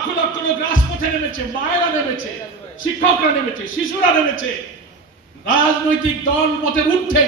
লক্ষ লক্ষ লোক রাজপথে নেমেছে, মায়েরা নেমেছে, শিক্ষকরা নেমেছে, শিশুরা নেমেছে। রাজনৈতিক দল মতের ঊর্ধ্বে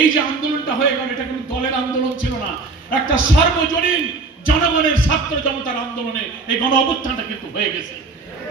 এই যে আন্দোলনটা হয়ে গেল, এটা কোনো দলের আন্দোলন ছিল না, একটা সার্বজনীন জনগণের ছাত্র জনতার আন্দোলনে এই গণ অভ্যুত্থানটা কিন্তু হয়ে গেছে।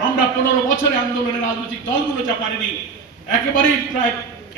আমরা 15 বছরে আন্দোলনে রাজনৈতিক দলগুলো যা পারেনি, একেবারেই প্রায়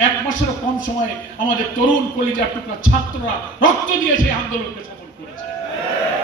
1 মাসেরও কম সময়ে আমাদের তরুণ কলিজার টুকরা ছাত্ররা রক্ত দিয়ে সেই আন্দোলনকে সফল করেছে।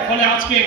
ফলে আজকে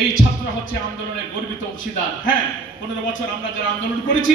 এই ছাত্ররা হচ্ছে আন্দোলনের গর্বিত অংশীদার। হ্যাঁ, 15 বছর আমরা যারা আন্দোলন করেছি,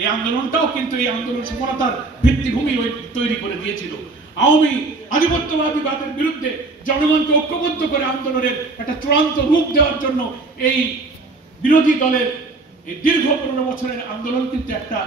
এই আন্দোলনটাও কিন্তু এই আন্দোলন সফলতার ভিত্তিভূমি তৈরি করে দিয়েছিল। আওয়ামী আধিপত্যবাদীবাদের বিরুদ্ধে জনগণকে ঐক্যবদ্ধ করে আন্দোলনের একটা চূড়ান্ত রূপ দেওয়ার জন্য এই বিরোধী দলের এই দীর্ঘ 15 বছরের আন্দোলন কিন্তু একটা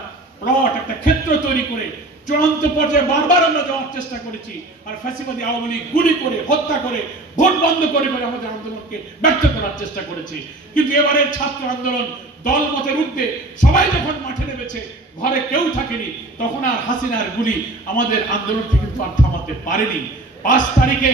প্লট, একটা ক্ষেত্র তৈরি করে চূড়ান্ত পর্যায়ে বারবার আমরা যাওয়ার চেষ্টা করেছি। আর ফ্যাসিবাদী আওয়ামী লীগ গুলি করে, হত্যা করে, ভোট বন্ধ করে আমাদের আন্দোলনকে ব্যর্থ করার চেষ্টা করেছে। কিন্তু এবারের ছাত্র আন্দোলন দল মতের ঊর্ধ্বে সবাই যখন মাঠে নেমেছে, ঘরে কেউ থাকেনি, তখন আর হাসিনার গুলি আমাদের আন্দোলনকে কিন্তু আর থামাতে পারেনি। 5 তারিখে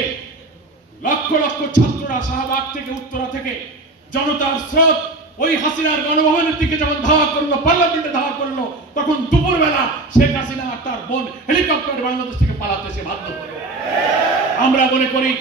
লক্ষ লক্ষ ছাত্ররা শাহবাগ থেকে, উত্তরা থেকে জনতার স্রোত ওই হাসিনার গণভবনের দিকে যখন ধাওয়া করলো, পার্লামেন্টে ধাওয়া করলো, তখন দুপুরবেলা শেখ হাসিনা আর তার বোন হেলিকপ্টারে বাংলাদেশ থেকে পালাতে এসে বাধ্য করে। আমরা মনে করি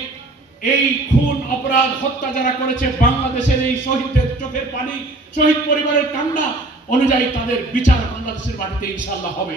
এই খুন, অপরাধ, হত্যা যারা করেছে, বাংলাদেশের এই শহীদদের চোখের পানি, শহীদ পরিবারের কান্না অনুযায়ী তাদের বিচার বাংলাদেশের মাটিতে ইনশাআল্লাহ হবে।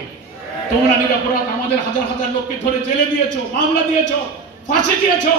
তোমরা নিরপরাধ আমাদের হাজার হাজার লোককে ধরে জেলে দিয়েছো, মামলা দিয়েছো, ফাঁসি দিয়েছো।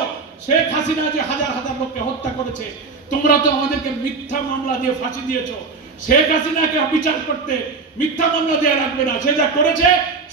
শেখ হাসিনা যে হাজার হাজার লোককে হত্যা করেছে, তোমরা তো আমাদেরকে মিথ্যা মামলা দিয়ে ফাঁসি দিয়েছো। শেখ হাসিনাকে বিচার করতে মিথ্যা মামলা দেওয়া রাখবে না। সে যা করেছে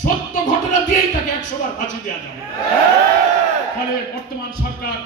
সত্য ঘটনা দিয়েই তাকে 100 বার ফাঁসি দেওয়া যাবে। ফলে বর্তমান সরকার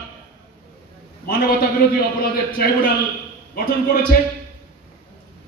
মানবতা বিরোধী অপরাধের ট্রাইব্যুনাল গঠন করেছে।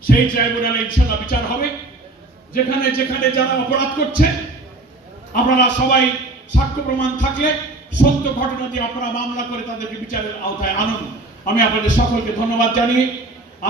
সেই ট্রাইব্যুনালে ইনশাআল্লাহ বিচার হবে। যেখানে যেখানে যারা অপরাধ করছে, আপনারা সবাই সাক্ষ্য প্রমাণ থাকলে সত্য ঘটনা দিয়ে আপনারা মামলা করে তাদেরকে বিচারের আওতায় আনুন। আমি আপনাদের সকলকে ধন্যবাদ জানিয়ে,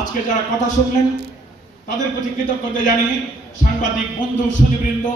আজকে যারা কথা শুনলেন তাদের প্রতি কৃতজ্ঞতা জানিয়ে, সাংবাদিক বন্ধু সুধীবৃন্দ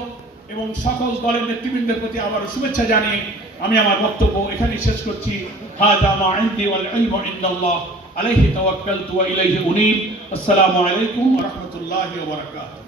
এবং সকল দলের নেতৃবৃন্দের প্রতি আবার শুভেচ্ছা জানিয়ে আমি আমার বক্তব্য এখানেই শেষ করছি। হাযা মা ইনদি ওয়াল ইলমু ইনদাল্লাহ আলাইহি তাওয়াক্কালতু ওয়া ইলাইহি উনীব। আসসালামু আলাইকুম ওয়া রাহমাতুল্লাহি ওয়া বারাকাতুহু।